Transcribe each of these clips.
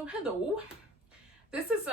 So hello, this is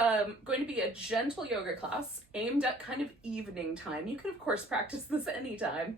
going to be a gentle yoga class aimed at kind of evening time. You can of course practice this anytime,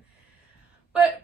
but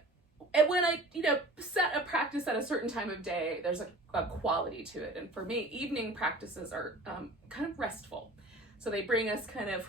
when I set a practice at a certain time of day, there's a quality to it. And for me, evening practices are kind of restful. So they bring us kind of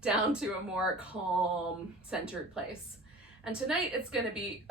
down to a more calm, centered place. And tonight it's going to be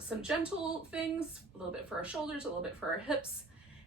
some gentle things, a little bit for our shoulders, a little bit for our hips,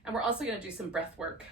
and we're also going to do some breath work.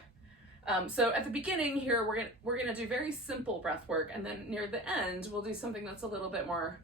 So at the beginning here, we're gonna do very simple breath work, and then near the end, we'll do something that's a little bit more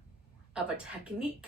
of a technique.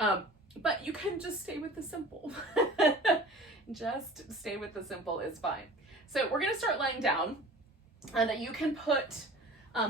But you can just stay with the simple. Just stay with the simple is fine. So we're gonna start lying down, and you can put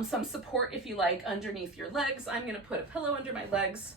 some support, if you like, underneath your legs. I'm gonna put a pillow under my legs,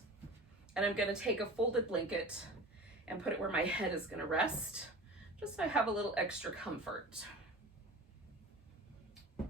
and I'm gonna take a folded blanket and put it where my head is gonna rest, just so I have a little extra comfort. And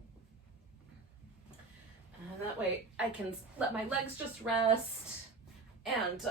that way I can let my legs just rest, and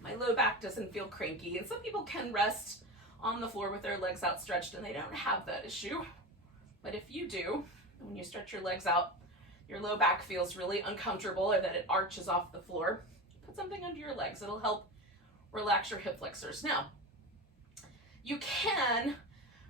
my low back doesn't feel cranky. And some people can rest on the floor with their legs outstretched and they don't have that issue. But if you do, when you stretch your legs out, your low back feels really uncomfortable or that it arches off the floor, put something under your legs. It'll help relax your hip flexors. Now, you can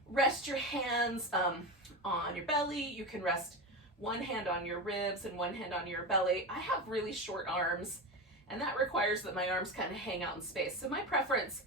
rest your hands on your belly. You can rest one hand on your ribs and one hand on your belly. I have really short arms, and that requires that my arms kind of hang out in space. So my preference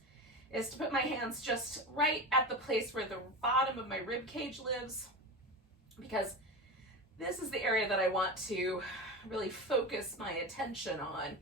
is to put my hands just right at the place where the bottom of my rib cage lives, because this is the area that I want to really focus my attention on.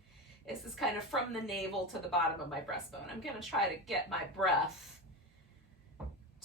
This is kind of from the navel to the bottom of my breastbone. I'm going to try to get my breath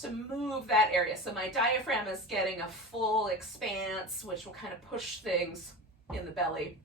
to move that area. So my diaphragm is getting a full expanse, which will kind of push things in the belly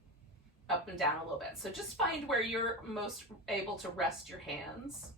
up and down a little bit. So just find where you're most able to rest your hands.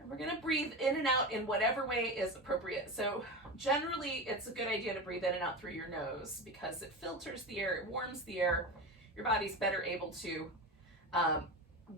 And we're gonna breathe in and out in whatever way is appropriate. So generally it's a good idea to breathe in and out through your nose because it filters the air, it warms the air. Your body's better able to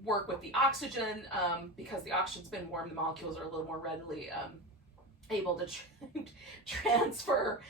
work with the oxygen because the oxygen's been warm, the molecules are a little more readily able to transfer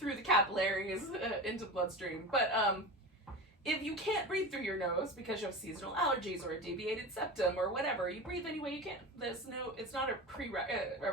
through the capillaries into the bloodstream. But if you can't breathe through your nose because you have seasonal allergies or a deviated septum or whatever, you breathe any way you can. It's not a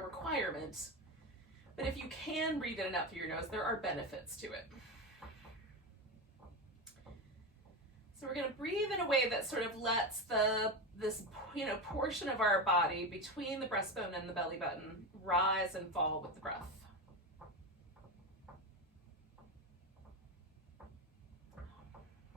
requirement. But if you can breathe in and out through your nose, there are benefits to it. So we're going to breathe in a way that sort of lets this portion of our body between the breastbone and the belly button rise and fall with the breath.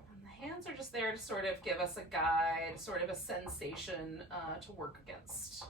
And the hands are just there to sort of give us a guide, sort of a sensation to work against.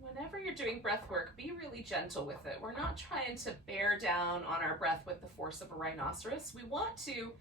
Whenever you're doing breath work, be really gentle with it. We're not trying to bear down on our breath with the force of a rhinoceros. We want to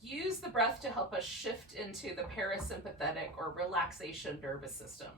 use the breath to help us shift into the parasympathetic or relaxation nervous system.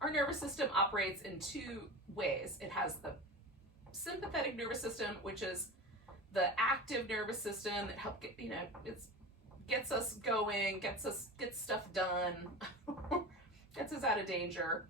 Our nervous system operates in two ways. It has the sympathetic nervous system, which is the active nervous system that helps gets us going, gets stuff done, gets us out of danger.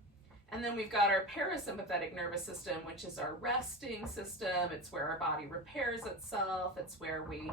And then we've got our parasympathetic nervous system, which is our resting system. It's where our body repairs itself. It's where we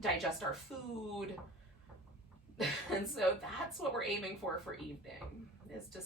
digest our food. And so that's what we're aiming for evening, is to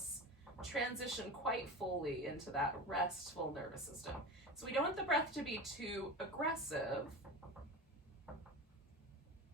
transition quite fully into that restful nervous system. So we don't want the breath to be too aggressive,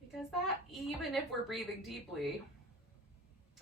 because that, even if we're breathing deeply,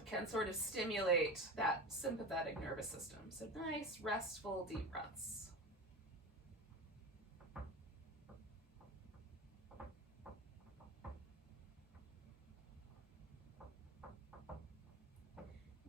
can sort of stimulate that sympathetic nervous system. So nice, restful, deep breaths.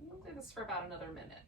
We'll do this for about another minute.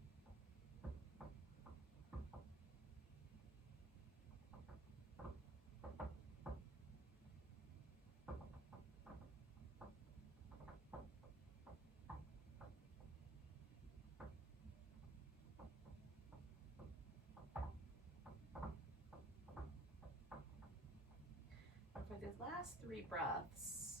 for the last 3 breaths,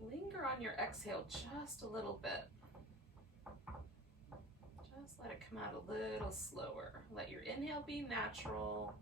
linger on your exhale just a little bit. Just let it come out a little slower. Let your inhale be natural.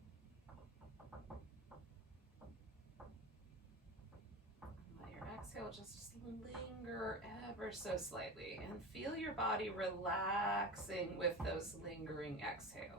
Let your exhale just linger ever so slightly, and feel your body relaxing with those lingering exhales.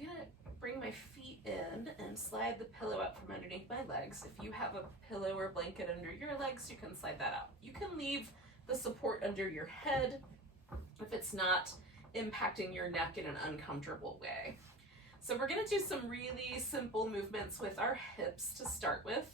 I'm gonna bring my feet in and slide the pillow up from underneath my legs. If you have a pillow or blanket under your legs, you can slide that out. You can leave the support under your head if it's not impacting your neck in an uncomfortable way. So we're gonna do some really simple movements with our hips to start with,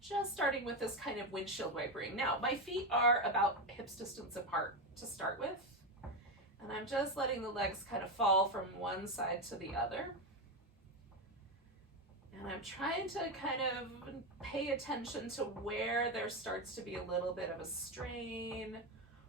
just starting with this kind of windshield wipering. Now, my feet are about hips distance apart to start with. And I'm just letting the legs kind of fall from one side to the other. And I'm trying to kind of pay attention to where there starts to be a little bit of a strain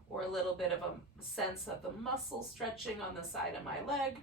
or a little bit of a sense of the muscle stretching on the side of my leg.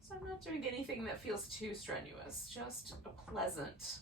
So I'm not doing anything that feels too strenuous, just a pleasant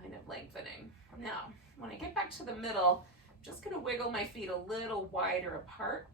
kind of lengthening. Now, when I get back to the middle, I'm just gonna wiggle my feet a little wider apart,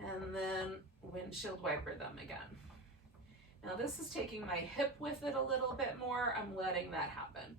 and then windshield wiper them again. Now this is taking my hip with it a little bit more. I'm letting that happen.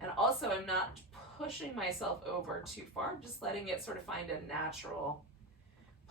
And also I'm not pushing myself over too far, I'm just letting it sort of find a natural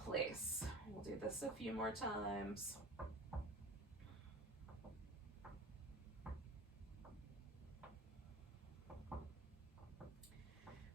place. We'll do this a few more times.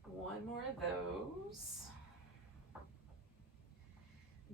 One more of those.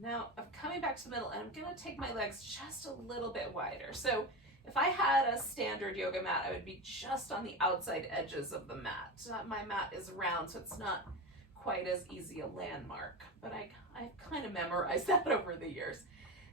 Now I'm coming back to the middle and I'm gonna take my legs just a little bit wider. So if I had a standard yoga mat, I would be just on the outside edges of the mat. My mat is round, so it's not quite as easy a landmark, but I've kind of memorized that over the years.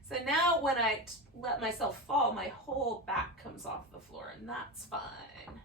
So now when I let myself fall, my whole back comes off the floor, and that's fine.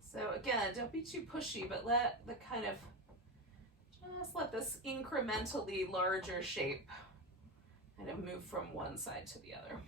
So again, don't be too pushy, but let the kind of, just let this incrementally larger shape kind of move from one side to the other.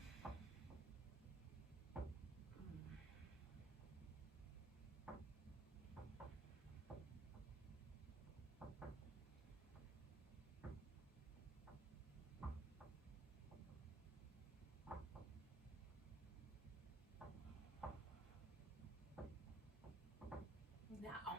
Now,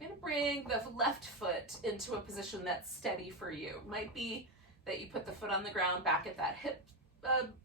we're going to bring the left foot into a position that's steady for you. Might be that you put the foot on the ground back at that hip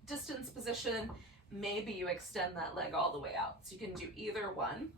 distance position. Maybe you extend that leg all the way out. So you can do either one.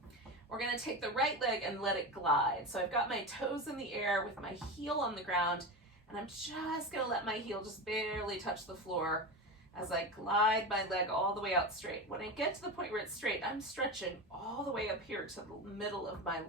We're going to take the right leg and let it glide. So I've got my toes in the air with my heel on the ground, and I'm just going to let my heel just barely touch the floor as I glide my leg all the way out straight. When I get to the point where it's straight, I'm stretching all the way up here to the middle of my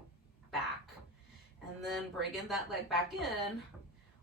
back. And then bringing that leg back in,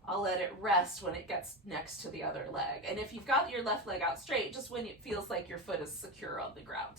I'll let it rest when it gets next to the other leg. And if you've got your left leg out straight, just when it feels like your foot is secure on the ground.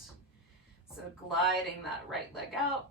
So gliding that right leg out,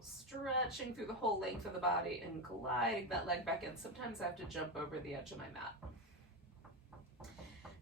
stretching through the whole length of the body and gliding that leg back in. Sometimes I have to jump over the edge of my mat.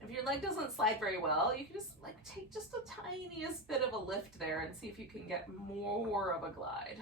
If your leg doesn't slide very well, you can just take just the tiniest bit of a lift there and see if you can get more of a glide.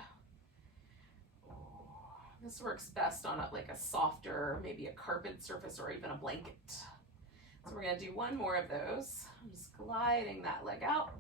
This works best on a softer, maybe a carpet surface or even a blanket. So we're going to do one more of those. I'm just gliding that leg out.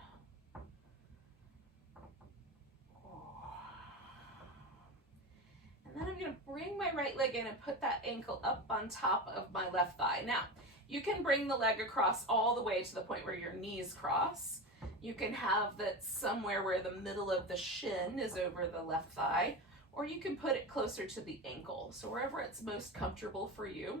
And then I'm going to bring my right leg in and put that ankle up on top of my left thigh. Now, you can bring the leg across all the way to the point where your knees cross. You can have that somewhere where the middle of the shin is over the left thigh, or you can put it closer to the ankle, so wherever it's most comfortable for you.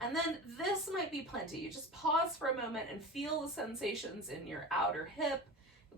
And then this might be plenty. You just pause for a moment and feel the sensations in your outer hip,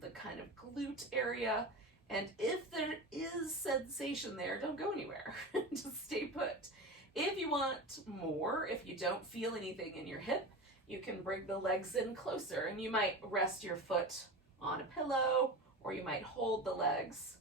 the kind of glute area. And if there is sensation there, don't go anywhere. Just stay put. If you want more, if you don't feel anything in your hip, you can bring the legs in closer, and you might rest your foot on a pillow, or you might hold the legs.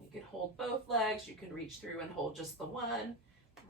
You could hold both legs, you can reach through and hold just the one.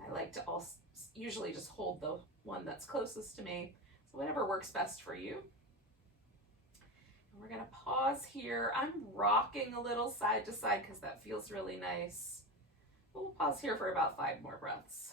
I like to also usually just hold the one that's closest to me, so whatever works best for you. And we're gonna pause here. I'm rocking a little side to side because that feels really nice. We'll pause here for about 5 more breaths.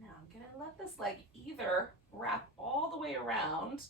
Now I'm gonna let this leg either wrap all the way around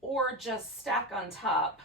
or just stack on top,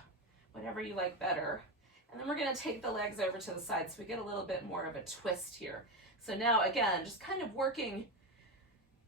whatever you like better. And then we're gonna take the legs over to the side so we get a little bit more of a twist here. So now again, just kind of working,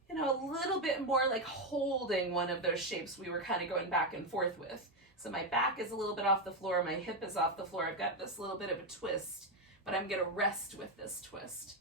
you know, a little bit more like holding one of those shapes we were kind of going back and forth with. So my back is a little bit off the floor, my hip is off the floor. I've got this little bit of a twist, but I'm gonna rest with this twist.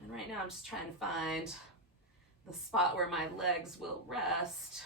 And right now I'm just trying to find the spot where my legs will rest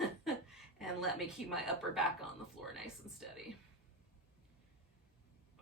and let me keep my upper back on the floor nice and steady.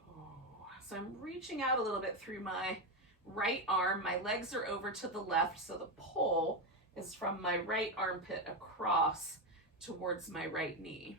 Oh, so I'm reaching out a little bit through my right arm. My legs are over to the left, so the pull is from my right armpit across towards my right knee.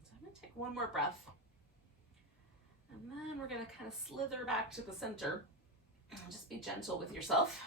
So I'm going to take one more breath, and then we're going to kind of slither back to the center and just be gentle with yourself.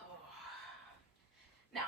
Oh. Now,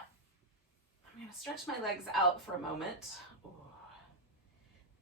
I'm going to stretch my legs out for a moment. Oh.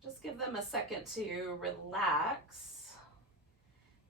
Just give them a second to relax.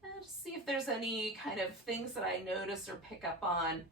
And just see if there's any kind of things that I notice or pick up on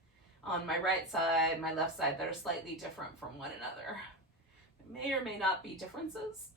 my right side, my left side that are slightly different from one another. May or may not be differences.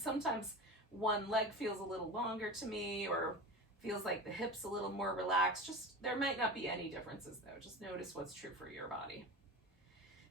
Sometimes one leg feels a little longer to me, or feels like the hips a little more relaxed. Just, there might not be any differences though. Just notice what's true for your body.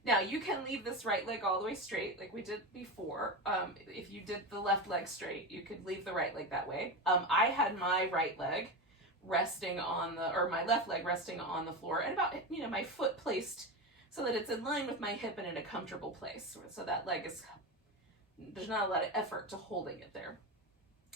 Now you can leave this right leg all the way straight like we did before. If you did the left leg straight, you could leave the right leg that way. I had my right leg resting on the, or my left leg resting on the floor, and about, you know, my foot placed so that it's in line with my hip and in a comfortable place. So that leg is, there's not a lot of effort to holding it there.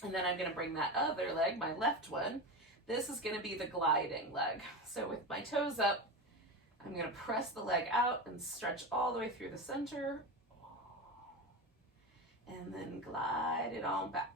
And then I'm gonna bring that other leg, my left one, this is gonna be the gliding leg. So with my toes up, I'm gonna press the leg out and stretch all the way through the center. And then glide it on back.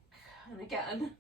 And again,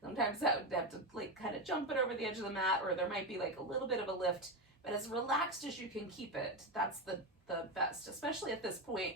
sometimes I would have to like kind of jump it over the edge of the mat, or there might be like a little bit of a lift. But as relaxed as you can keep it, that's the best, especially at this point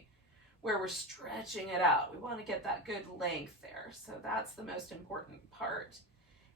where we're stretching it out. We want to get that good length there. So that's the most important part.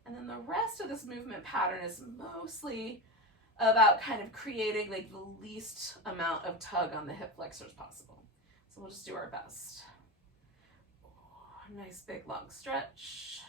And then the rest of this movement pattern is mostly about kind of creating like the least amount of tug on the hip flexors possible. So we'll just do our best. Nice big long stretch.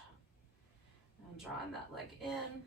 And drawing that leg in.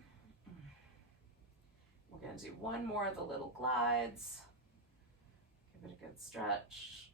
We're going to do one more of the little glides. Give it a good stretch.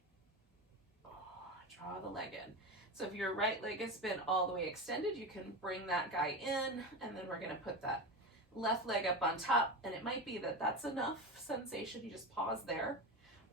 Draw the leg in. So if your right leg has been all the way extended, you can bring that guy in, and then we're going to put that left leg up on top, and it might be that that's enough sensation, you just pause there,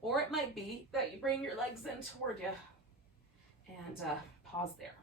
or it might be that you bring your legs in toward you and pause there.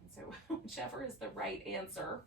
And so whichever is the right answer.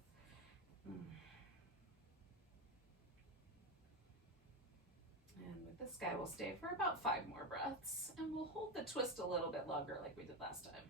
And with this guy, we'll stay for about 5 more breaths, and we'll hold the twist a little bit longer like we did last time.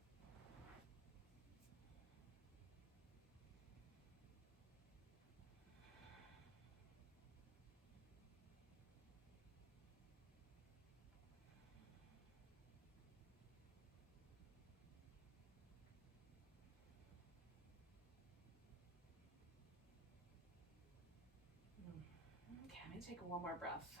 Okay, I'm gonna take one more breath.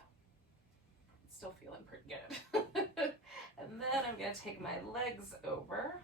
Still feeling pretty good. And then I'm gonna take my legs over.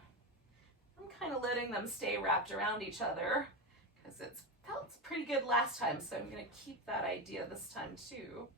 I'm kind of letting them stay wrapped around each other because it felt pretty good last time, so I'm gonna keep that idea this time too.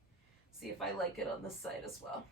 See if I like it on this side as well.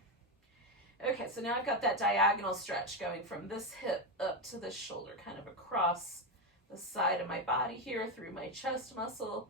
Okay, so now I've got that diagonal stretch going from this hip up to this shoulder, kind of across the side of my body here through my chest muscle.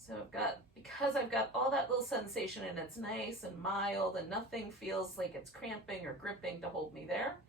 So because I've got all that little sensation and it's nice and mild and nothing feels like it's cramping or gripping to hold me there,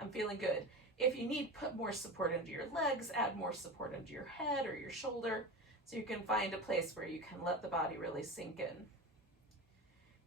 I'm feeling good. If you need, put more support into your legs, add more support into your head or your shoulder, so you can find a place where you can let the body really sink in.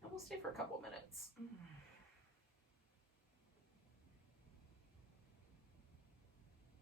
And we'll stay for a couple minutes.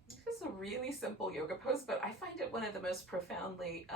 This is a really simple yoga pose, but I find it one of the most profoundly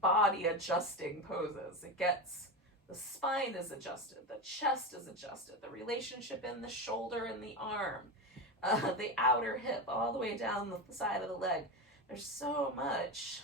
body adjusting poses. The spine is adjusted, the chest is adjusted, the relationship in the shoulder and the arm, the outer hip, all the way down the side of the leg. There's so much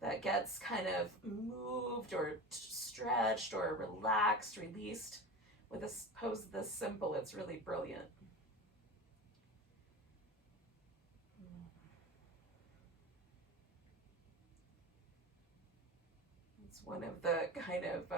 that gets kind of moved or stretched or relaxed, released with a pose this simple. It's really brilliant. One of the kind of,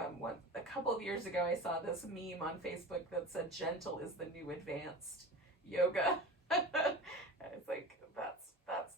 a couple of years ago I saw this meme on Facebook that said gentle is the new advanced yoga. It's like, that's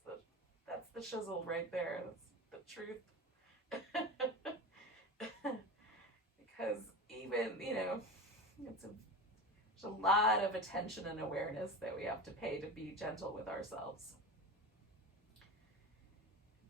the shizzle right there. That's the truth. Because even, there's a lot of attention and awareness that we have to pay to be gentle with ourselves.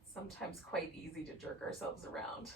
It's sometimes quite easy to jerk ourselves around.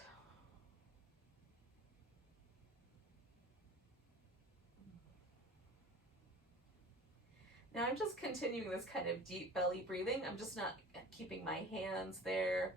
Now I'm just continuing this kind of deep belly breathing. I'm just not keeping my hands there.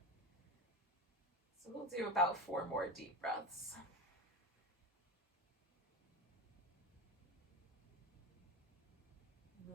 So we'll do about 4 more deep breaths.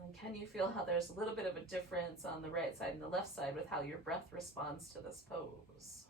And can you feel how there's a little bit of a difference on the right side and the left side with how your breath responds to this pose?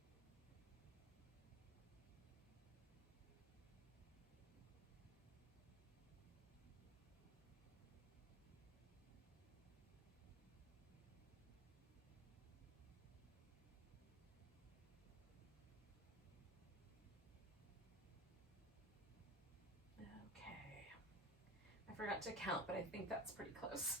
I forgot to count, but I think that's pretty close.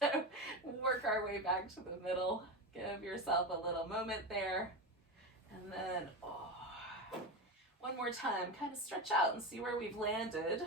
So work our way back to the middle. Give yourself a little moment there. And then, one more time, kind of stretch out and see where we've landed.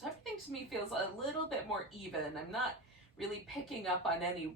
So everything to me feels a little bit more even. I'm not really picking up on any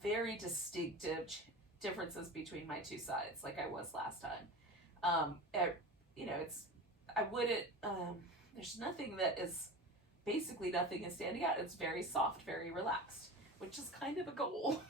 very distinctive differences between my two sides like I was last time. It's I wouldn't, there's nothing that is, basically nothing is standing out. It's very soft, very relaxed, which is kind of a goal.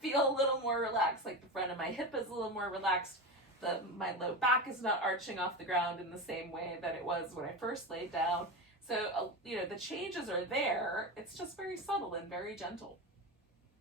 Feel a little more relaxed, like the front of my hip is a little more relaxed. My low back is not arching off the ground in the same way that it was when I first laid down. So, you know, the changes are there. It's just very subtle and very gentle.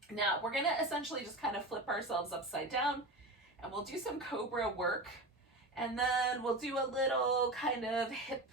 Now, we're going to essentially just kind of flip ourselves upside down, and we'll do some Cobra work. And then we'll do a little kind of hip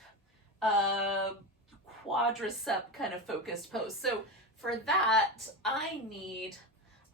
quadricep kind of focused pose. So for that, I need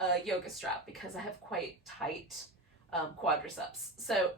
a yoga strap because I have quite tight quadriceps. So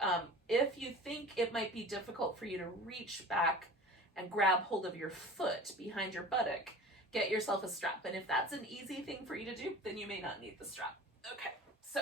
if you think it might be difficult for you to reach back and grab hold of your foot behind your buttock, get yourself a strap. And if that's an easy thing for you to do, then you may not need the strap. Okay, so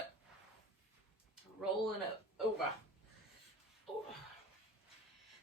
rolling up over.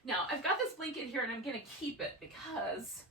Now I've got this blanket here and I'm gonna keep it because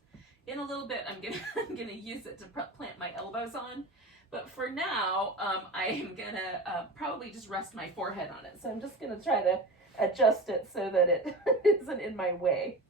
in a little bit I'm gonna use it to plant my elbows on. But for now, I am gonna probably just rest my forehead on it. So I'm just gonna try to adjust it so that it isn't in my way.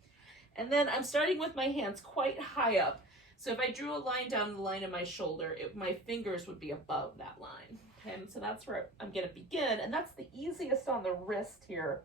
And then I'm starting with my hands quite high up. So if I drew a line down the line of my shoulder, my fingers would be above that line. Okay, and so that's where I'm gonna begin. And that's the easiest on the wrist here.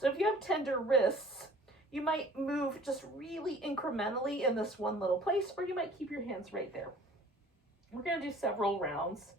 So if you have tender wrists, you might move just really incrementally in this one little place, or you might keep your hands right there. We're going to do several rounds.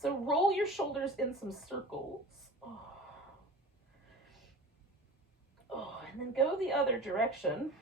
So roll your shoulders in some circles. And then go the other direction.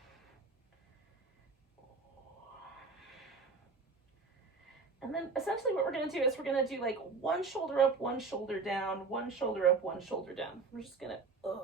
And then essentially what we're going to do is we're going to do like one shoulder up, one shoulder down, one shoulder up, one shoulder down. We're just going to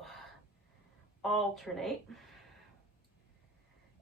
alternate.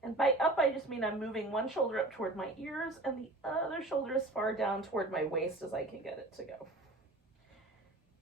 And by up, I just mean I'm moving one shoulder up toward my ears and the other shoulder as far down toward my waist as I can get it to go.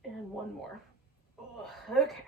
And one more. Okay.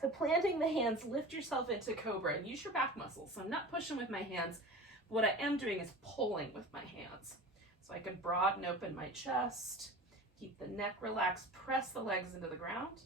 So planting the hands, lift yourself into Cobra and use your back muscles. So I'm not pushing with my hands. What I am doing is pulling with my hands. So I can broaden open my chest, keep the neck relaxed, press the legs into the ground,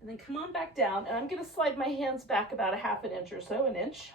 and then come on back down. And I'm going to slide my hands back about a half an inch or so, an inch.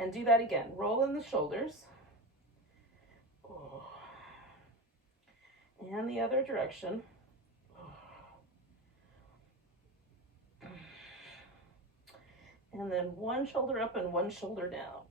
And do that again. Roll in the shoulders. And the other direction. And then one shoulder up and one shoulder down.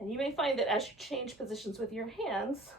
And you may find that as you change positions with your hands,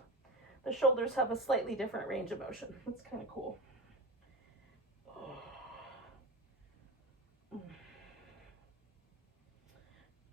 the shoulders have a slightly different range of motion. That's kind of cool.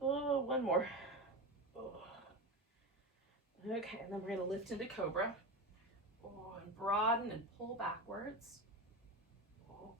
One more. Okay, and then we're going to lift into Cobra. And broaden and pull backwards.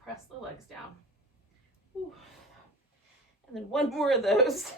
Press the legs down. And then one more of those.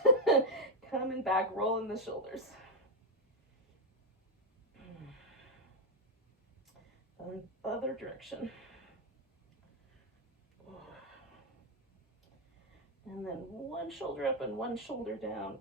Coming back, rolling the shoulders. And other direction. And then one shoulder up and one shoulder down.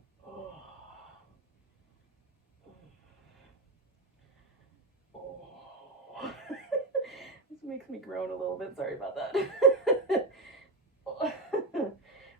This makes me groan a little bit. Sorry about that.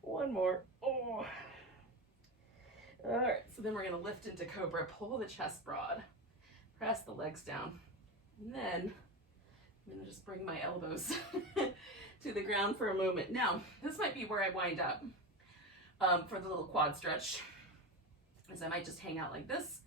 One more. All right, so then we're going to lift into Cobra, pull the chest broad, press the legs down, and then I'm going to just bring my elbows to the ground for a moment. Now, this might be where I wind up for the little quad stretch, as I might just hang out like this.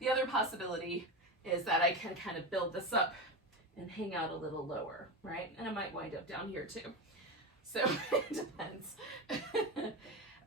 The other possibility is that I can kind of build this up and hang out a little lower, right? And I might wind up down here too. So it depends.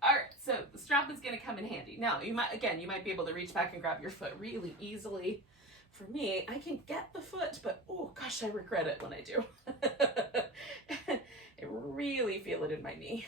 All right, so the strap is going to come in handy. Now, you might be able to reach back and grab your foot really easily. For me, I can get the foot, but oh gosh, I regret it when I do. I really feel it in my knee.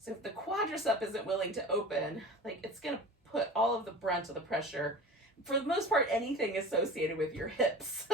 So if the quadricep isn't willing to open, like it's going to put all of the brunt of the pressure, for the most part, anything associated with your hips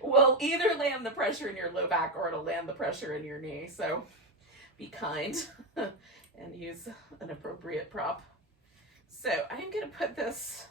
will either land the pressure in your low back or it'll land the pressure in your knee. So be kind and use an appropriate prop. So I'm going to put this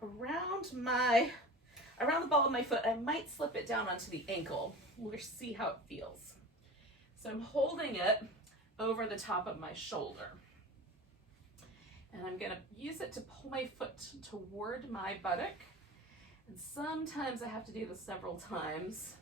around the ball of my foot. I might slip it down onto the ankle. We'll see how it feels. So I'm holding it over the top of my shoulder. And I'm gonna use it to pull my foot toward my buttock. And sometimes I have to do this several times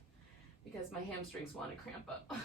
because my hamstrings want to cramp up.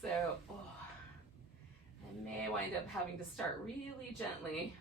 So I may wind up having to start really gently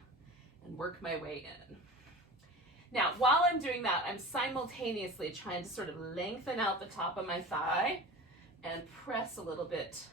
and work my way in. Now, while I'm doing that, I'm simultaneously trying to sort of lengthen out the top of my thigh and press a little bit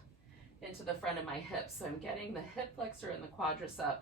into the front of my hip. So I'm getting the hip flexor and the quadricep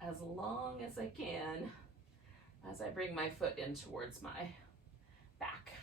as long as I can as I bring my foot in towards my back.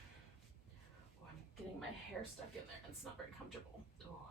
Oh, I'm getting my hair stuck in there. It's not very comfortable. Oh.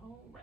All right.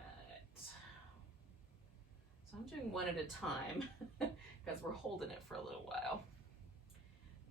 So I'm doing one at a time because we're holding it for a little while.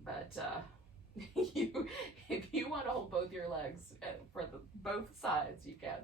But if you want to hold both your legs for both sides, you can.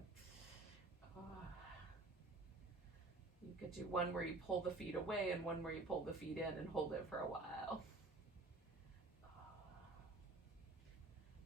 You could do one where you pull the feet away and one where you pull the feet in and hold it for a while.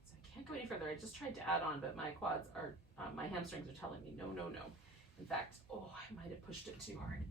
So I can't go any further. I just tried to add on, but my quads are, my hamstrings are telling me no, no, no. In fact, I might have pushed it too hard.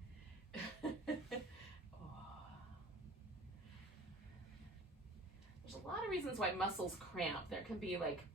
There's a lot of reasons why muscles cramp. There can be like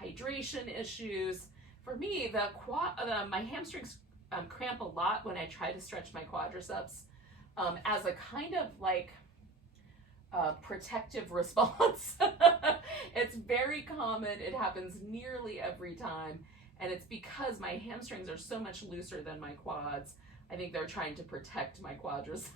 hydration issues. For me, my hamstrings cramp a lot when I try to stretch my quadriceps as a kind of like protective response. It's very common. It happens nearly every time. And it's because my hamstrings are so much looser than my quads. I think they're trying to protect my quadriceps.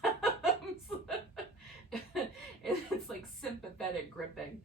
It's like sympathetic gripping.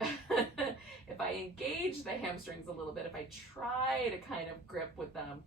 If I engage the hamstrings a little bit, if I try to kind of grip with them,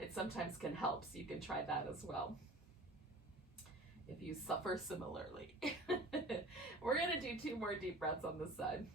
it sometimes can help. So you can try that as well if you suffer similarly. We're gonna do 2 more deep breaths on this side.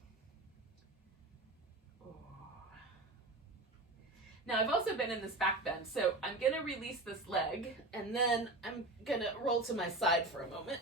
Now I've also been in this back bend, so I'm gonna release this leg and then I'm gonna roll to my side for a moment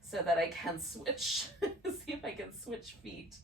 so that I can switch, see if I can switch feet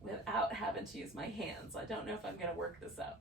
without having to use my hands. I don't know if I'm gonna work this out.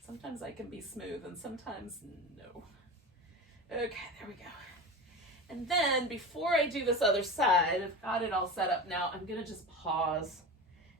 Sometimes I can be smooth and sometimes no. Okay, there we go. And then before I do this other side, I've got it all set up now, I'm gonna just pause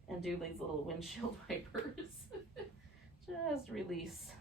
and do these little windshield wipers. Just release.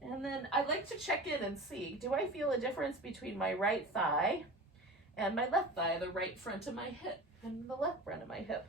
And then I like to check in and see, do I feel a difference between my right thigh and my left thigh, the right front of my hip and the left front of my hip?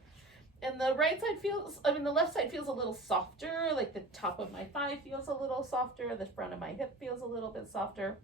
And the the left side feels a little softer, like the top of my thigh feels a little softer, the front of my hip feels a little bit softer,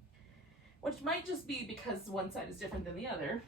which might just be because one side is different than the other,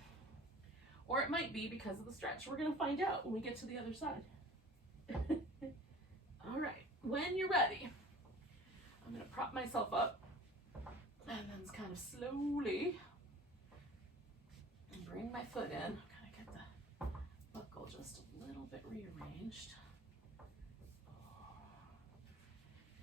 or it might be because of the stretch. We're gonna find out when we get to the other side. All right, when you're ready, I'm gonna prop myself up and then kind of slowly bring my foot in. Kind of get the buckle just a little bit rearranged.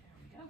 There we go.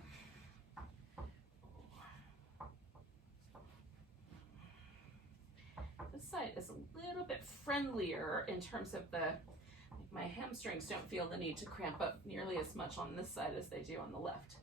This side is a little bit friendlier in terms of my hamstrings don't feel the need to cramp up nearly as much on this side as they do on the left,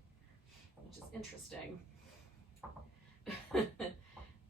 which is interesting.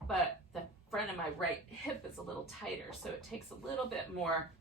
But the front of my right hip is a little tighter, so it takes a little bit more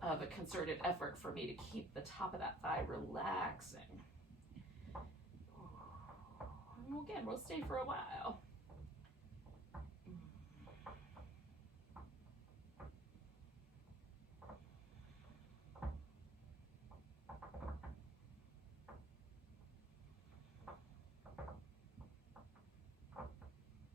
of a concerted effort for me to keep the top of that thigh relaxing. And again, we'll stay for a while.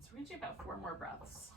So we're going to do about 4 more breaths.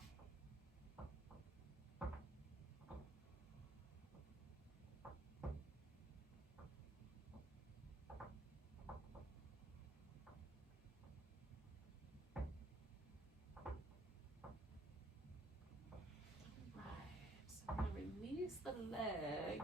leg.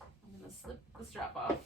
I'm gonna slip the strap off.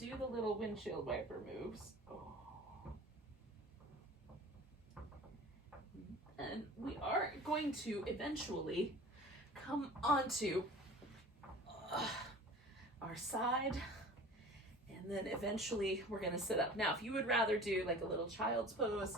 Do the little windshield wiper moves. And we are going to eventually come onto our side, and then eventually we're going to sit up. Now, if you would rather do like a little child's pose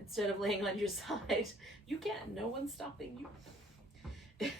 instead of laying on your side, you can. No one's stopping you.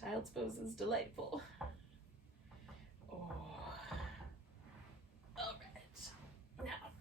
Child's pose is delightful. All right. Now,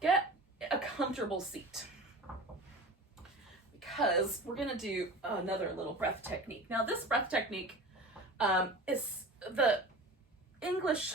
get a comfortable seat, because we're going to do another little breath technique. Now, this breath technique is the English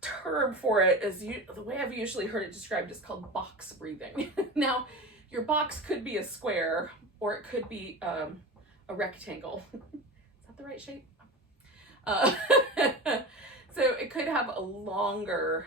term for it is, the way I've usually heard it described, is called box breathing. Now, your box could be a square, or it could be a rectangle. Is that the right shape? So it could have a longer,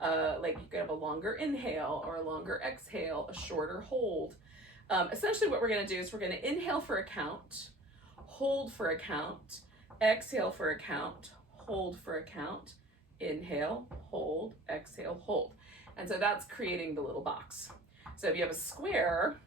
like you could have a longer inhale or a longer exhale, a shorter hold. Essentially what we're going to do is we're going to inhale for a count, hold for a count, exhale for a count, hold for a count, inhale, hold, exhale, hold. And so that's creating the little box. So if you have a square,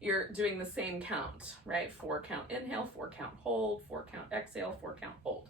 you're doing the same count, right? 4 count inhale, 4 count hold, 4 count exhale, 4 count hold.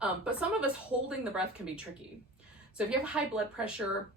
But some of us holding the breath can be tricky. So if you have high blood pressure,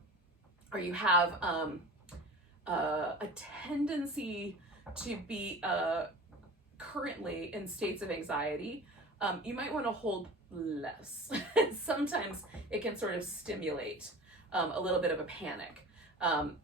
or you have a tendency to be currently in states of anxiety, you might want to hold less. Sometimes it can sort of stimulate a little bit of a panic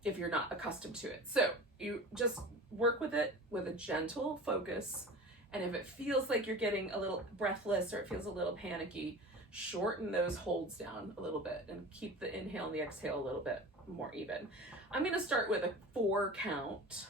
if you're not accustomed to it. So you just work with it with a gentle focus, and if it feels like you're getting a little breathless or it feels a little panicky, shorten those holds down a little bit and keep the inhale and the exhale a little bit more even. I'm going to start with a 4 count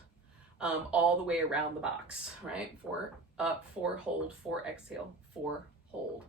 all the way around the box, right? 4 up, 4 hold, 4 exhale, 4 hold,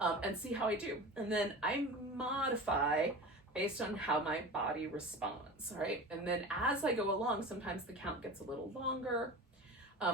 and see how I do. And then I modify based on how my body responds, right? And then as I go along, sometimes the count gets a little longer.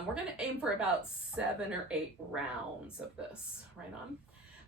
We're going to aim for about 7 or 8 rounds of this, right on.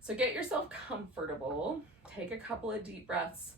So get yourself comfortable, take a couple of deep breaths,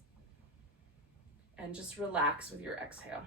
and just relax with your exhale.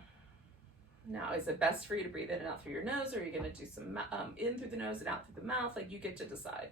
Now, is it best for you to breathe in and out through your nose, or are you going to do some in through the nose and out through the mouth? Like, you get to decide.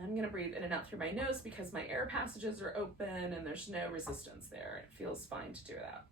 I'm going to breathe in and out through my nose because my air passages are open and there's no resistance there. It feels fine to do that.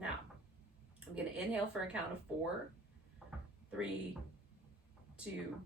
Now, I'm going to inhale for a count of 4, 3, 2,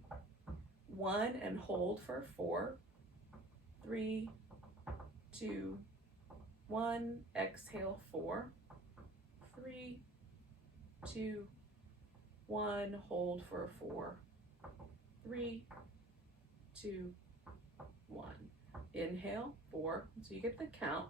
1, and hold for 4, 3, 2, 1. Exhale, 4, 3, 2, 1. Hold for 4, 3, 2, 1. Inhale, 4. So you get the count.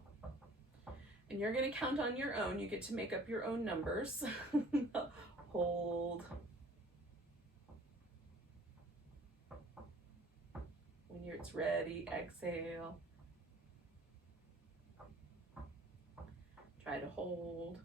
And you're going to count on your own. You get to make up your own numbers. Hold. When it's ready, exhale. Try to hold.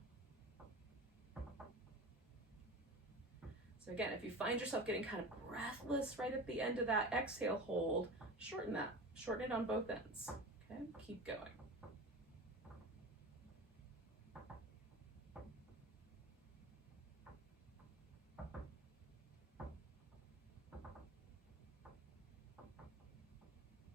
So again, if you find yourself getting kind of breathless right at the end of that exhale hold, shorten that. Shorten it on both ends. Okay, keep going.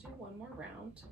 do one more round.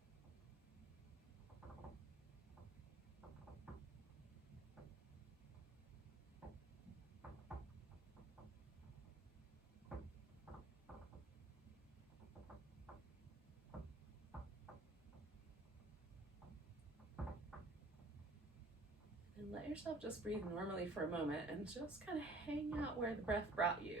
And let yourself just breathe normally for a moment and just kind of hang out where the breath brought you.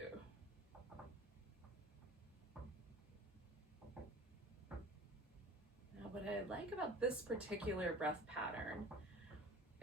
Now, what I like about this particular breath pattern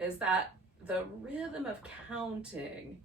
is that the rhythm of counting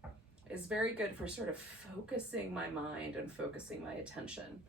is very good for sort of focusing my mind and focusing my attention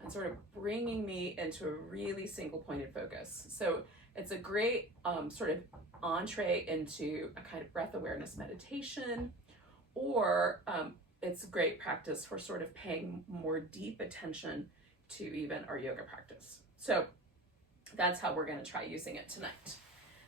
and sort of bringing me into a really single pointed focus. So it's a great sort of entree into a kind of breath awareness meditation, or it's a great practice for sort of paying more deep attention to even our yoga practice. So that's how we're going to try using it tonight.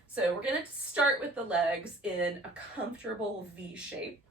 So we're going to start with the legs in a comfortable V shape.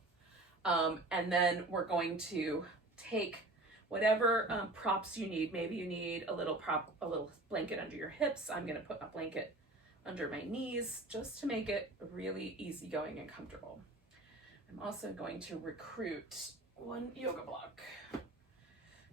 And then we're going to take whatever props you need. Maybe you need a little blanket under your hips. I'm going to put a blanket under my knees just to make it really easygoing and comfortable. I'm also going to recruit one yoga block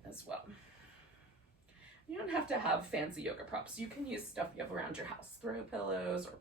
as well. You don't have to have fancy yoga props. You can use stuff you have around your house, throw pillows or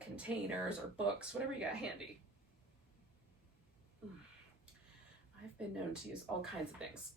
containers or books, whatever you got handy. I've been known to use all kinds of things.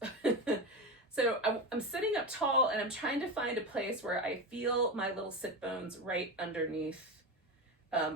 So I'm sitting up tall and I'm trying to find a place where I feel my little sit bones right underneath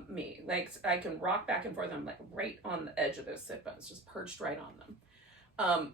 me. Like I can rock back and forth. I'm like right on the edge of those sit bones, just perched right on them.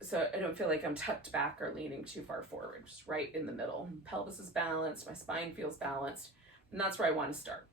So I don't feel like I'm tucked back or leaning too far forward, just right in the middle. Pelvis is balanced, my spine feels balanced, and that's where I want to start.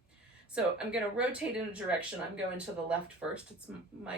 So I'm going to rotate in a direction. I'm going to the left first. It's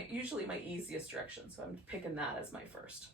usually my easiest direction, so I'm picking that as my first.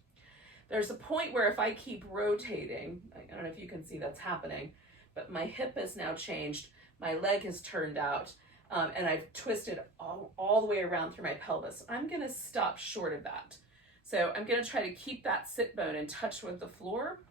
There's a point where if I keep rotating, I don't know if you can see that's happening, but my hip has now changed, my leg has turned out, and I've twisted all the way around through my pelvis. I'm going to stop short of that. So I'm going to try to keep that sit bone in touch with the floor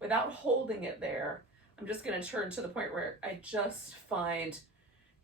without holding it there. I'm just going to turn to the point where I just find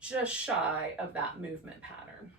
just shy of that movement pattern.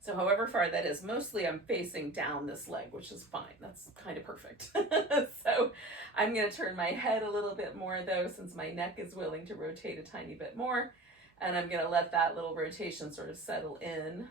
So however far that is, mostly I'm facing down this leg, which is fine. That's kind of perfect. So I'm going to turn my head a little bit more though, since my neck is willing to rotate a tiny bit more. And I'm going to let that little rotation sort of settle in.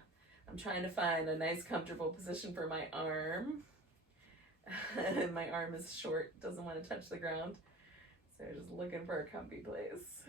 I'm trying to find a nice comfortable position for my arm. And my arm is short, doesn't want to touch the ground. So just looking for a comfy place.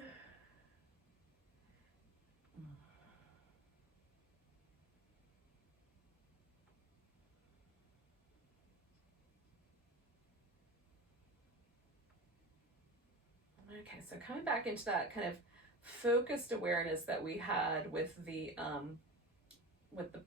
Okay, so coming back into that kind of focused awareness that we had with the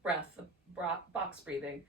breath, the box breathing,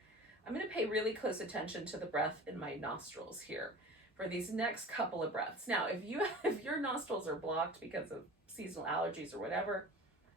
I'm going to pay really close attention to the breath in my nostrils here for these next couple of breaths. Now, if your nostrils are blocked because of seasonal allergies or whatever,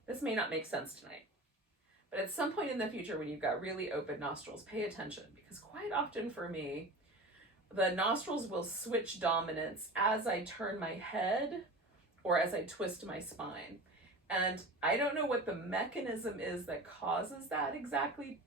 this may not make sense tonight. But at some point in the future, when you've got really open nostrils, pay attention, because quite often for me, the nostrils will switch dominance as I turn my head or as I twist my spine. And I don't know what the mechanism is that causes that exactly,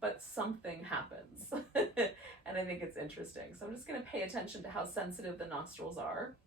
but something happens. And I think it's interesting. So I'm just going to pay attention to how sensitive the nostrils are.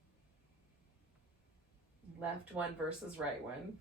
Left one versus right one.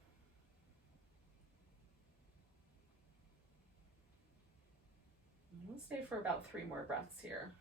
We'll stay for about 3 more breaths here.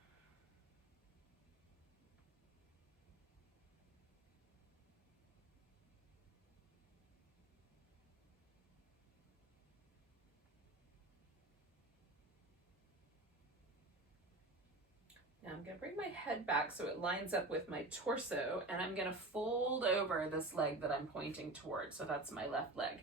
Now I'm going to bring my head back so it lines up with my torso, and I'm going to fold over this leg that I'm pointing towards. So that's my left leg.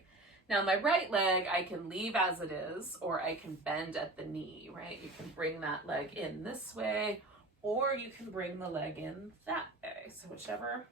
Now my right leg I can leave as it is, or I can bend at the knee, right? You can bring that leg in this way, or you can bring the leg in that way. So whichever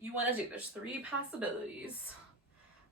you want to do. There's 3 possibilities.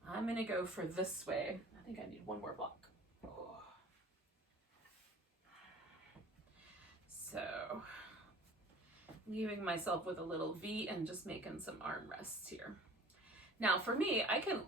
I'm going to go for this way. I think I need one more block. So leaving myself with a little V and just making some arm rests here. Now for me, I can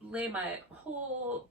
lay my whole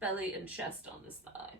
belly and chest on this thigh.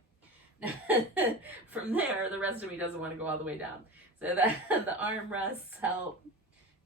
From there, the rest of me doesn't want to go all the way down. So that the arm rests help.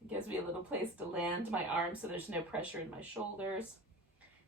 It gives me a little place to land my arms so there's no pressure in my shoulders.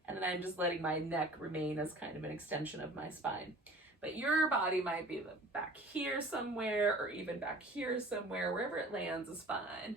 And then I'm just letting my neck remain as kind of an extension of my spine. But your body might be back here somewhere, or even back here somewhere. Wherever it lands is fine.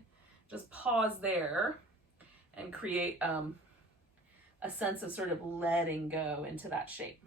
Just pause there and create a sense of sort of letting go into that shape.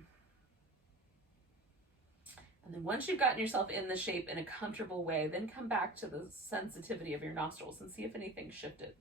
And then once you've gotten yourself in the shape in a comfortable way, then come back to the sensitivity of your nostrils and see if anything shifted.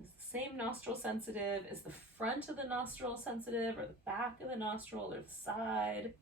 Is the same nostril sensitive? Is the front of the nostril sensitive, or the back of the nostril, or the side?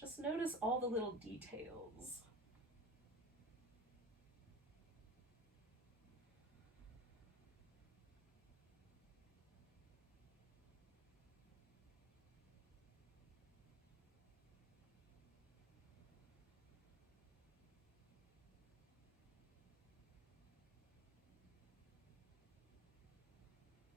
Just notice all the little details.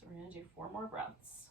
So we're going to do 4 more breaths.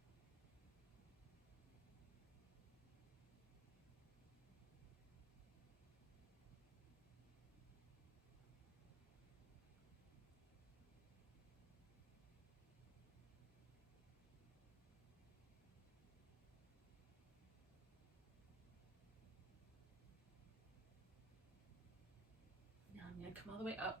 Now I'm going to come all the way up.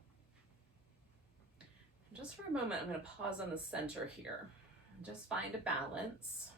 And just for a moment, I'm going to pause on the center here. And just find a balance.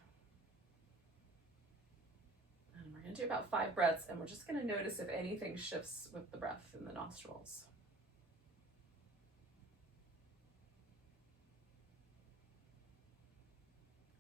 And we're going to do about 5 breaths, and we're just going to notice if anything shifts with the breath in the nostrils.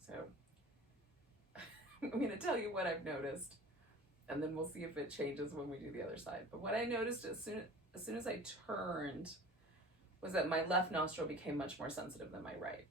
So I'm going to tell you what I've noticed, and then we'll see if it changes when we do the other side. But what I noticed as soon as I turned was that my left nostril became much more sensitive than my right.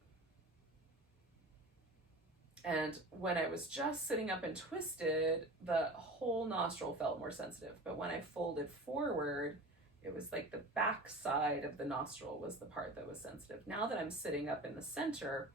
And when I was just sitting up and twisted, the whole nostril felt more sensitive. But when I folded forward, it was like the back side of the nostril was the part that was sensitive. Now that I'm sitting up in the center,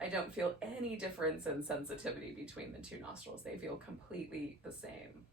I don't feel any difference in sensitivity between the 2 nostrils. They feel completely the same.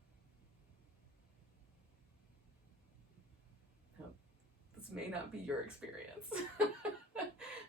Now, this may not be your experience.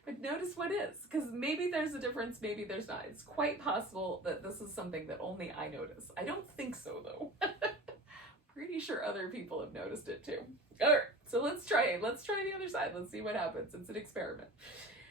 But notice what is, because maybe there's a difference, maybe there's not. It's quite possible that this is something that only I notice. I don't think so, though. Pretty sure other people have noticed it too. All right, so let's try the other side. Let's see what happens. It's an experiment.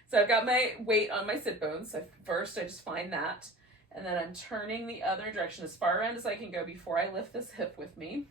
So I've got my weight on my sit bones. So first I just find that, and then I'm turning the other direction as far around as I can go before I lift this hip with me.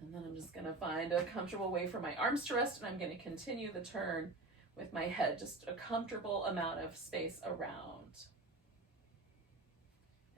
And then I'm just gonna find a comfortable way for my arms to rest, and I'm gonna continue the turn with my head, just a comfortable amount of space around.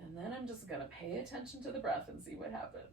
And then I'm just gonna pay attention to the breath and see what happens.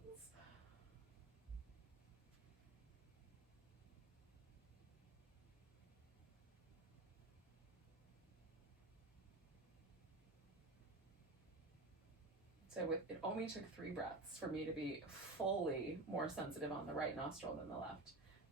So it only took 3 breaths for me to be fully more sensitive on the right nostril than the left.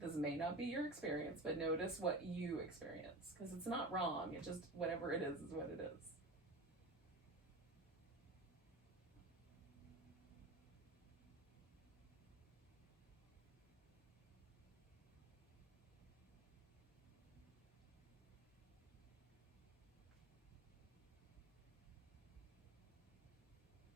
This may not be your experience, but notice what you experience, because it's not wrong. It just, whatever it is what it is.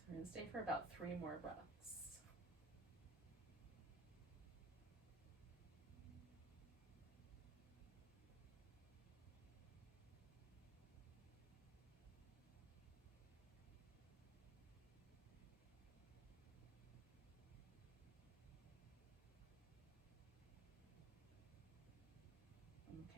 So I'm going to stay for about 3 more breaths.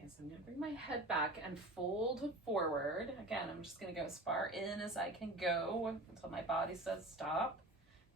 Okay, so I'm going to bring my head back and fold forward. Again, I'm just going to go as far in as I can go until my body says stop.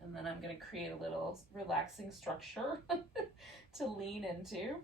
And then I'm going to create a little relaxing structure to lean into.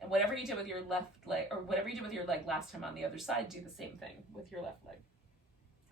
And whatever you did with your left leg, or whatever you did with your leg last time on the other side, do the same thing with your left leg.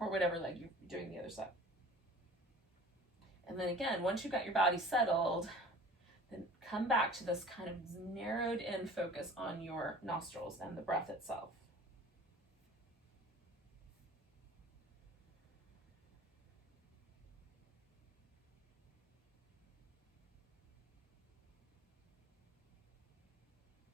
Or whatever leg you're doing the other side. And then again, once you've got your body settled, then come back to this kind of narrowed in focus on your nostrils and the breath itself.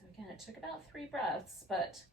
So again, it took about 3 breaths, but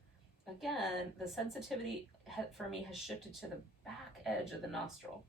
again, the sensitivity for me has shifted to the back edge of the nostril.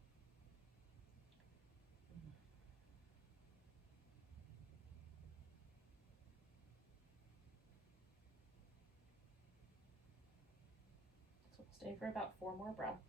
So we'll stay for about 4 more breaths.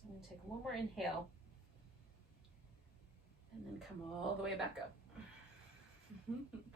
I'm going to take one more inhale and then come all the way back up.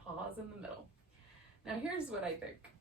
Pause in the middle. Now here's what I think.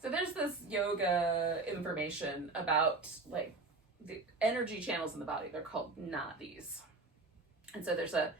So there's this yoga information about like the energy channels in the body. They're called nadis. And so there's a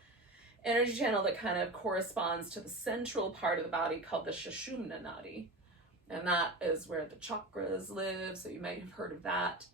energy channel that kind of corresponds to the central part of the body called the Sushumna Nadi. And that is where the chakras live. So you might have heard of that.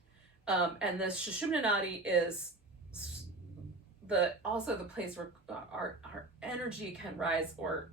And the Sushumna Nadi is also the place where our energy can rise or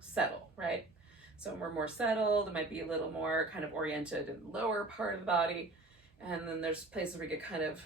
settle, right? So when we're more settled, it might be a little more kind of oriented in the lower part of the body. And then there's places where we get kind of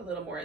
a little more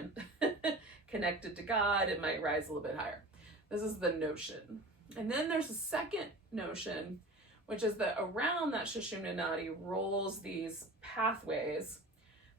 connected to God. It might rise a little bit higher. This is the notion. And then there's a second notion, which is that around that Sushumna Nadi rolls these pathways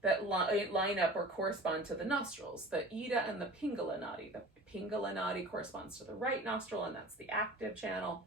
that line up or correspond to the nostrils, the Ida and the Pingala Nadi. The Pingala Nadi corresponds to the right nostril, and that's the active channel.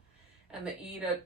And the Ida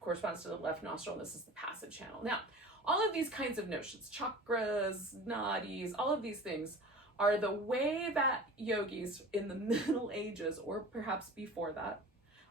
corresponds to the left nostril, and this is the passive channel. Now, all of these kinds of notions, chakras, nadis, all of these things are the way that yogis in the Middle Ages, or perhaps before that,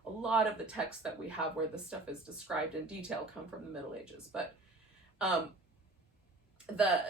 a lot of the texts that we have where this stuff is described in detail come from the Middle Ages. But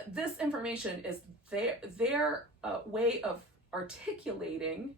this information is their way of articulating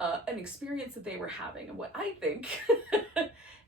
an experience that they were having. And what I think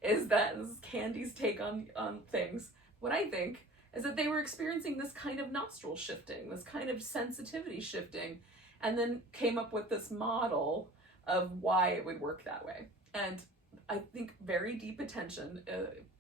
is that, this is Candy's take on things, what I think is that they were experiencing this kind of nostril shifting, this kind of sensitivity shifting, and then came up with this model of why it would work that way. And I think very deep attention,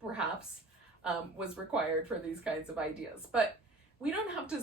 perhaps, was required for these kinds of ideas. But we don't have to,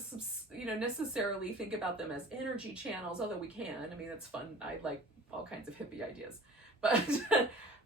necessarily think about them as energy channels, although we can. I mean, it's fun. I like all kinds of hippie ideas. But,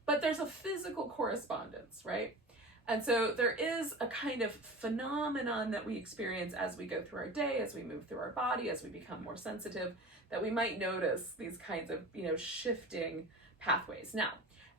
but there's a physical correspondence, right? And so there is a kind of phenomenon that we experience as we go through our day, as we move through our body, as we become more sensitive, that we might notice these kinds of, shifting pathways. Now,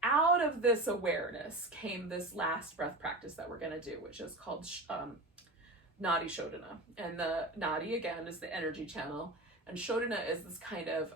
out of this awareness came this last breath practice that we're going to do, which is called Nadi Shodana. And the Nadi, again, is the energy channel, and Shodana is this kind of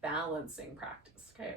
balancing practice, okay?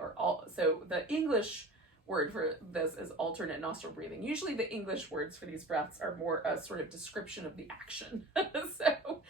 So the English word for this is alternate nostril breathing. Usually the English words for these breaths are more a sort of description of the action. So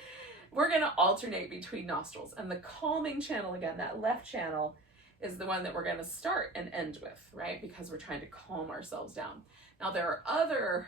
we're going to alternate between nostrils. And the calming channel, again, that left channel, is the one that we're going to start and end with, right? Because we're trying to calm ourselves down. Now, there are other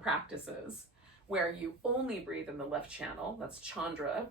practices where you only breathe in the left channel. That's Chandra.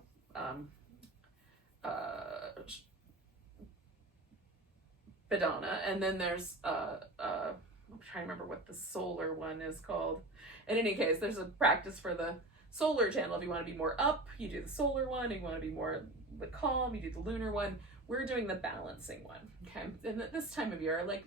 Vedana, and then there's I'm trying to remember what the solar one is called. In any case, there's a practice for the solar channel. If you want to be more up, you do the solar one. If you want to be more the calm, you do the lunar one. We're doing the balancing one, okay? And at this time of year, like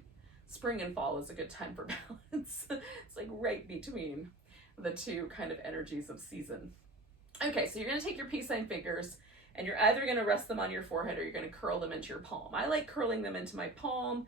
spring and fall, is a good time for balance. It's like right between the two kind of energies of season. Okay, so you're going to take your peace sign fingers And you're either going to rest them on your forehead or you're going to curl them into your palm. I like curling them into my palm,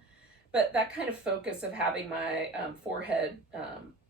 but that kind of focus of having my forehead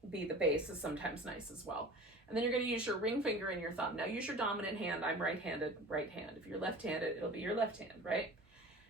be the base is sometimes nice as well. And then you're going to use your ring finger and your thumb. Now use your dominant hand. I'm right-handed, right hand. If you're left-handed, it'll be your left hand, right?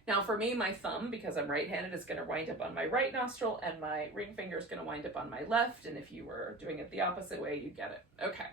Now for me, my thumb, because I'm right-handed, is going to wind up on my right nostril, and my ring finger is going to wind up on my left. And if you were doing it the opposite way, you get it. Okay.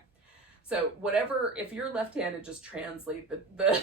So whatever, if you're left-handed, just translate the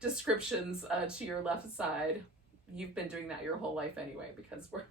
descriptions to your left side. You've been doing that your whole life anyway, because we're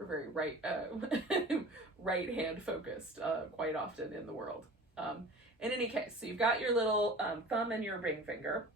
very right hand focused quite often in the world. In any case, so you've got your little thumb and your ring finger,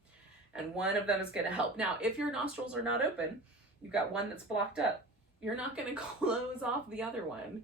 and one of them is going to help. Now, if your nostrils are not open, you've got one that's blocked up. You're not going to close off the other one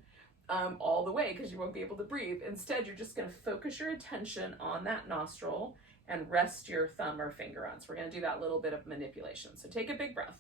all the way, because you won't be able to breathe. Instead, you're just going to focus your attention on that nostril and rest your thumb or finger on. So we're going to do that little bit of manipulation. So take a big breath.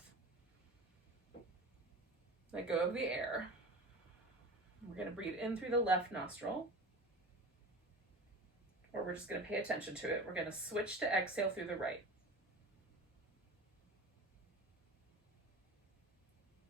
Let go of the air. We're going to breathe in through the left nostril, or we're just going to pay attention to it. We're going to switch to exhale through the right.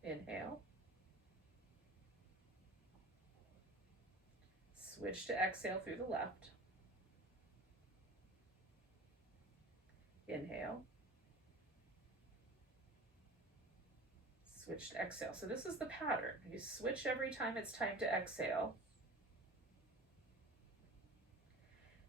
Inhale. Switch to exhale through the left. Inhale. Switch to exhale. So this is the pattern. You switch every time it's time to exhale.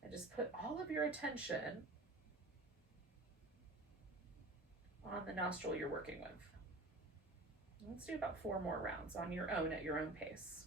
And just put all of your attention on the nostril you're working with. Let's do about 4 more rounds on your own at your own pace.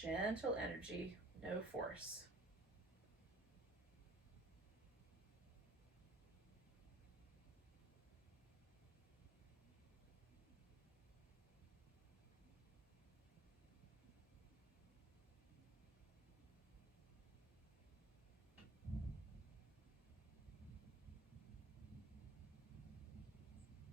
Gentle energy, no force.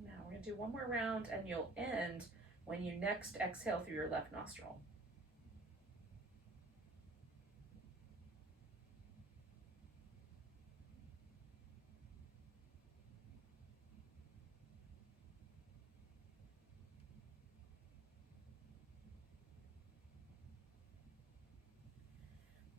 Now we're going to do one more round, and you'll end when you next exhale through your left nostril.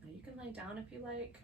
Now you can lay down if you like,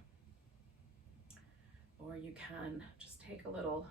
or you can just take a little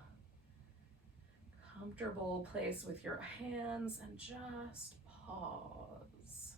comfortable place with your hands and just pause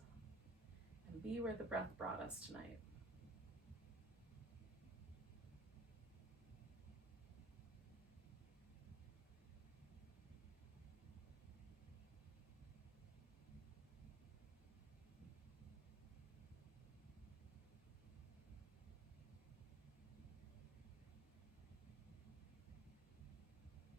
and be where the breath brought us tonight.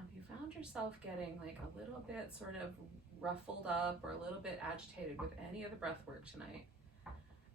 If you found yourself getting like a little bit sort of ruffled up or a little bit agitated with any of the breath work tonight,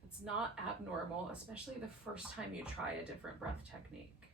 it's not abnormal, especially the first time you try a different breath technique.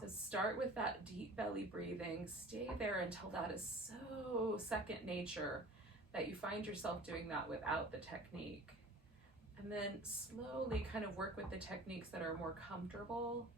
So start with that deep belly breathing, stay there until that is so second nature that you find yourself doing that without the technique. And then slowly kind of work with the techniques that are more comfortable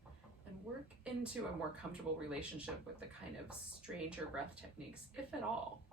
and work into a more comfortable relationship with the kind of stranger breath techniques, if at all.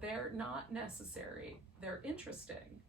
They're not necessary. They're interesting,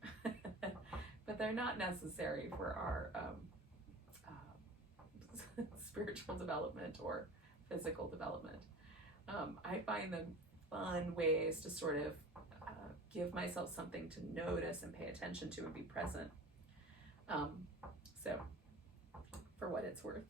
but they're not necessary for our spiritual development or physical development. I find them fun ways to sort of give myself something to notice and pay attention to and be present. So for what it's worth,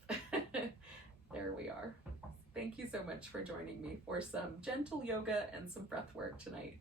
there we are. Thank you so much for joining me for some gentle yoga and some breath work tonight.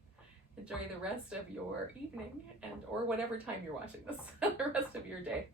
Enjoy the rest of your evening or whatever time you're watching this, the rest of your day.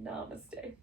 Namaste.